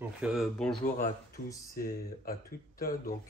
Bonjour à tous et à toutes.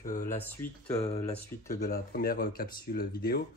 La suite de la première capsule vidéo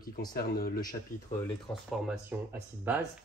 qui concerne le chapitre les transformations acide-base.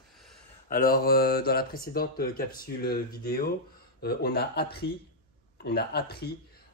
Alors dans la précédente capsule vidéo, on a appris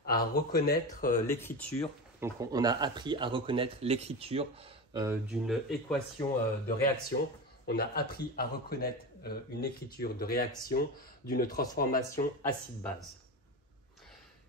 à reconnaître l'écriture. Donc on a appris à reconnaître l'écriture d'une équation de réaction. On a appris à reconnaître une écriture de réaction d'une transformation acide-base.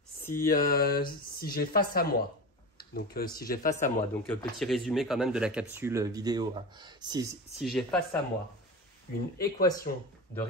Si j'ai face à moi, petit résumé quand même de la capsule vidéo, hein. Si j'ai face à moi une équation de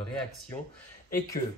réaction, et que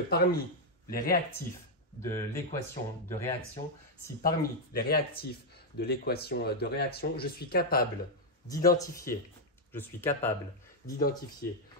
parmi les réactifs de l'équation de réaction, si parmi les réactifs de l'équation de réaction, je suis capable d'identifier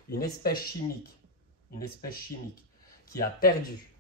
une espèce chimique qui a perdu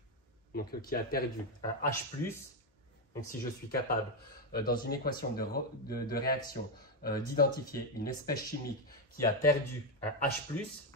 un H+, donc si je suis capable dans une équation de réaction d'identifier une espèce chimique qui a perdu un H+,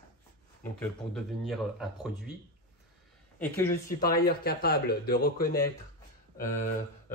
pour devenir un produit, et que je suis par ailleurs capable de reconnaître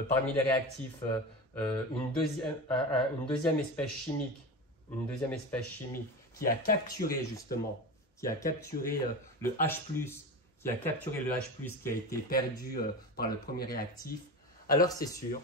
parmi les réactifs une deuxième espèce chimique qui a capturé le H+, qui a été perdu par le premier réactif, alors c'est sûr,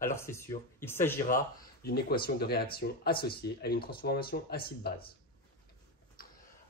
il s'agira d'une équation de réaction associée à une transformation acide-base.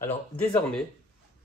Alors désormais,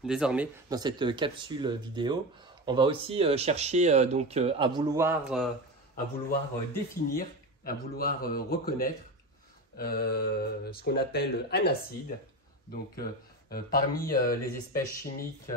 dans cette capsule vidéo, on va aussi chercher à vouloir définir, à vouloir reconnaître ce qu'on appelle un acide. Donc parmi les espèces chimiques,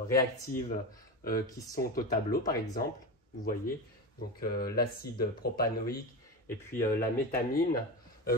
réactives qui sont au tableau, par exemple, vous voyez, donc l'acide propanoïque et puis la métamine.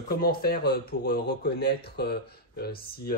Comment faire pour reconnaître si,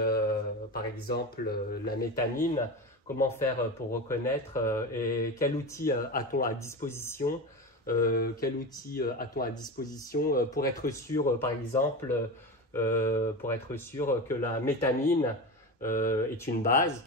par exemple, la métamine, comment faire pour reconnaître et quel outil a-t-on à disposition pour être sûr, par exemple, que la métamine est une base,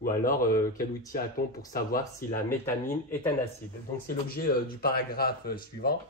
ou alors quel outil a-t-on pour savoir si la métamine est un acide. Donc c'est l'objet du paragraphe suivant.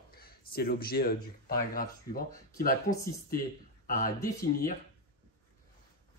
Qui va consister à définir,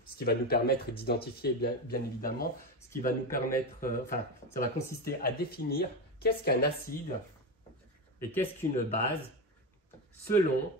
ce qui va nous permettre d'identifier bien évidemment, ça va consister à définir qu'est-ce qu'un acide et qu'est-ce qu'une base selon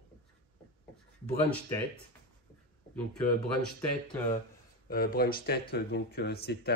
Brønsted. Donc Brønsted, c'est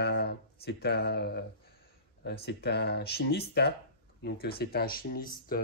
un chimiste, hein. Donc c'est un chimiste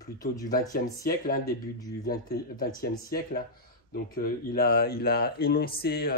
plutôt du XXe siècle, hein, début du XXe siècle. Hein. Donc il a énoncé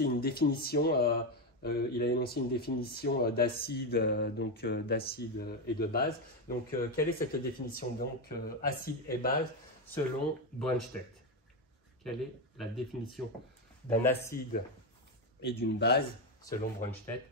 une définition. D'acide, d'acide et de base. Donc, quelle est cette définition acide et base selon Brønsted? Quelle est la définition d'un acide et d'une base selon Brønsted?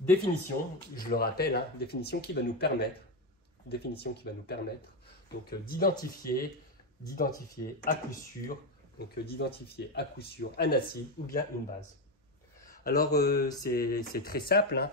Définition, je le rappelle, hein, définition qui va nous permettre d'identifier à coup sûr, un acide ou bien une base. Alors c'est très simple, hein.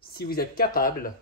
Si vous êtes capable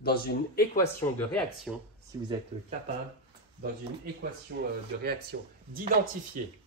dans une équation de réaction, d'identifier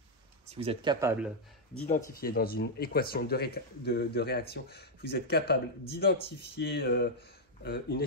une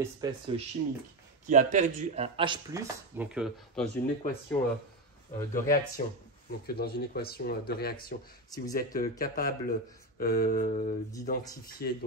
espèce chimique, qui a perdu un H+, dans une équation de réaction. Si vous êtes capable d'identifier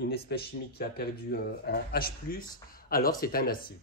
une espèce chimique qui a perdu un H+, alors c'est un acide.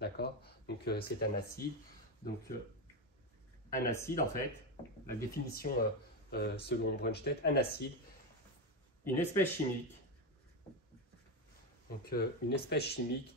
D'accord? Donc c'est un acide. Donc un acide, en fait, la définition selon Brønsted, un acide, une espèce chimique. Donc une espèce chimique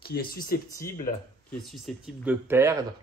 qui est susceptible de perdre,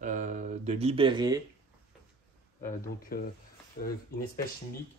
de libérer, une espèce chimique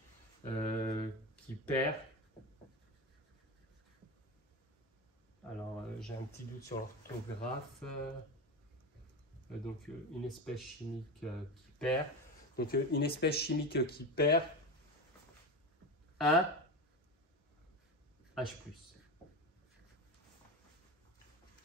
qui perd. Alors, j'ai un petit doute sur l'orthographe. Donc, une espèce chimique qui perd. Donc, une espèce chimique qui perd un H+.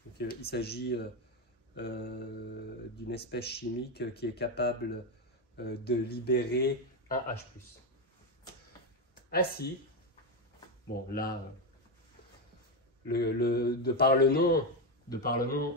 Donc, il s'agit d'une espèce chimique qui est capable de libérer un H+. Ainsi, bon là, de par le nom,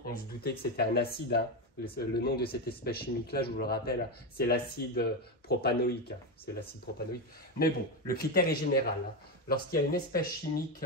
on se doutait que c'était un acide. Hein. Le nom de cette espèce chimique-là, je vous le rappelle, hein, c'est l'acide propanoïque. Hein. C'est l'acide propanoïque. Mais bon, le critère est général. Hein. Lorsqu'il y a une espèce chimique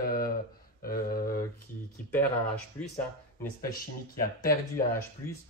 qui perd un H+, hein, une espèce chimique qui a perdu un H+,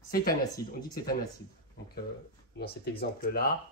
c'est un acide. On dit que c'est un acide. Donc, dans cet exemple-là,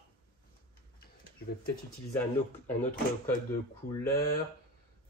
je vais peut-être utiliser un autre code de couleur.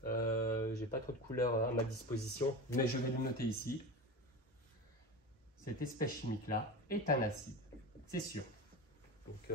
Je n'ai pas trop de couleurs à ma disposition, mais je vais le noter ici. Cette espèce chimique-là est un acide, c'est sûr. Donc,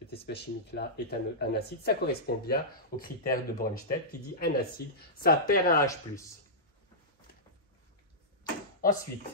cette espèce chimique-là est un acide. Ça correspond bien au critère de Bronsted qui dit un acide, ça perd un H+. Ensuite,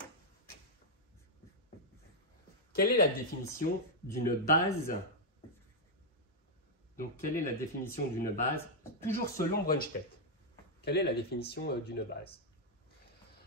quelle est la définition d'une base? Donc, quelle est la définition d'une base? Toujours selon Bronsted. Quelle est la définition d'une base?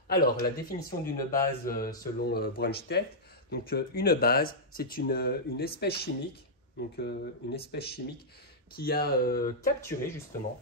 Alors, la définition d'une base selon Bronsted, donc une base, c'est une espèce chimique, donc une espèce chimique qui a capturé justement.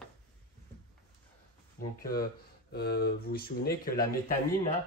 Donc, vous vous souvenez que la métamine, hein,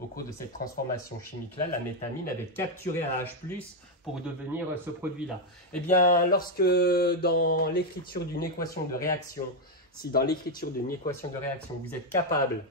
au cours de cette transformation chimique-là, la métamine avait capturé un H+ pour devenir ce produit-là. Eh bien, lorsque dans l'écriture d'une équation de réaction, si dans l'écriture d'une équation de réaction, vous êtes capable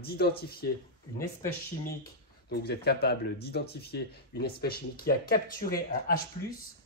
d'identifier une espèce chimique, donc vous êtes capable d'identifier une espèce chimique qui a capturé un H+,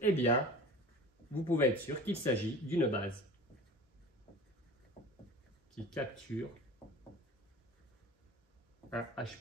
eh bien, vous pouvez être sûr qu'il s'agit d'une base qui capture un H+.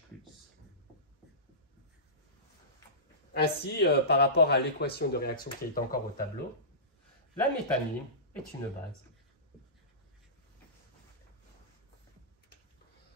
Ainsi, par rapport à l'équation de réaction qui est encore au tableau, la métamine est une base.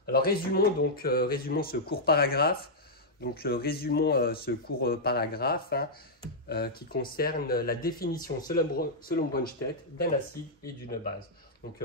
Alors résumons ce court paragraphe. Donc résumons ce court paragraphe hein, qui concerne la définition selon Bronsted d'un acide et d'une base. Donc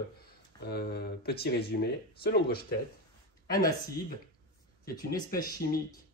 petit résumé, selon Bronsted, un acide c'est une espèce chimique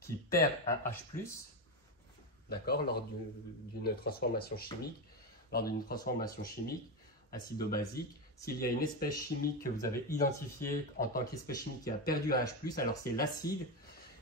qui perd un H+, d'accord, lors d'une transformation chimique, acido-basique. S'il y a une espèce chimique que vous avez identifiée en tant qu'espèce chimique qui a perdu un H+, alors c'est l'acide.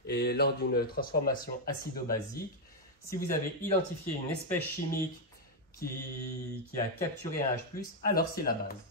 Et lors d'une transformation acido-basique, si vous avez identifié une espèce chimique qui a capturé un H+, alors c'est la base.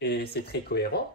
Et c'est très cohérent,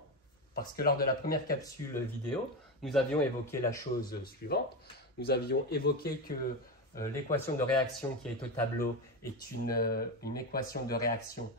parce que lors de la première capsule vidéo, nous avions évoqué la chose suivante. Nous avions évoqué que l'équation de réaction qui est au tableau est une équation de réaction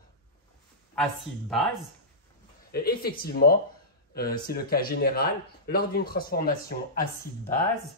acide-base. Et effectivement, c'est le cas général, lors d'une transformation acide-base,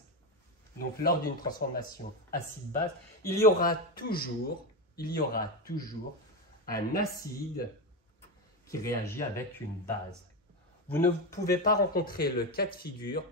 donc lors d'une transformation acide-base, il y aura toujours un acide qui réagit avec une base. Vous ne pouvez pas rencontrer le cas de figure,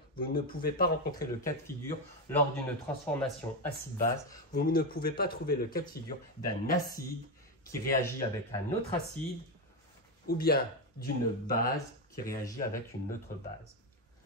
lors d'une transformation acide-base, vous ne pouvez pas trouver le cas de figure d'un acide qui réagit avec un autre acide ou bien d'une base qui réagit avec une autre base.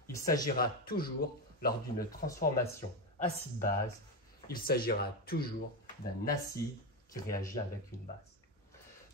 Il s'agira toujours, lors d'une transformation acide-base, il s'agira toujours d'un acide qui réagit avec une base.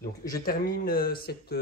Donc, je termine cette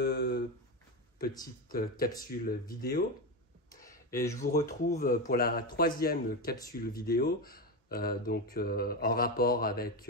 petite capsule vidéo et je vous retrouve pour la troisième capsule vidéo en rapport avec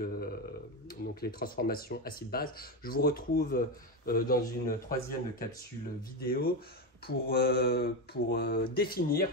donc les transformations acide-base. Je vous retrouve dans une troisième capsule vidéo pour définir,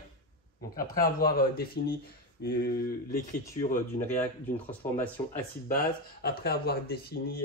donc après avoir défini l'écriture d'une transformation acide-base, après avoir défini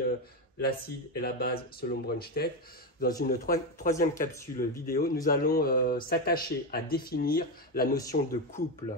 l'acide et la base selon Bronsted, dans une troisième capsule vidéo, nous allons s'attacher à définir la notion de couple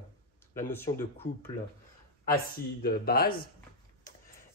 acide-base.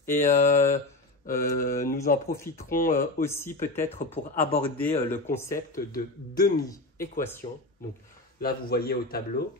Et nous en profiterons aussi peut-être pour aborder le concept de demi-équation. Donc là, vous voyez au tableau,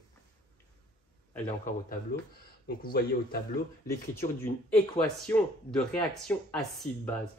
elle est encore au tableau, donc vous voyez au tableau l'écriture d'une équation de réaction acide-base.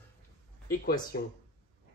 Équation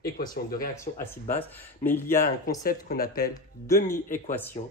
de réaction acide-base, mais il y a un concept qu'on appelle demi-équation.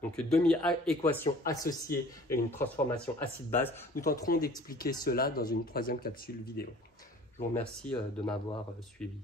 Donc demi-équation associée à une transformation acide-base. Nous tenterons d'expliquer cela dans une troisième capsule vidéo. Je vous remercie de m'avoir suivi.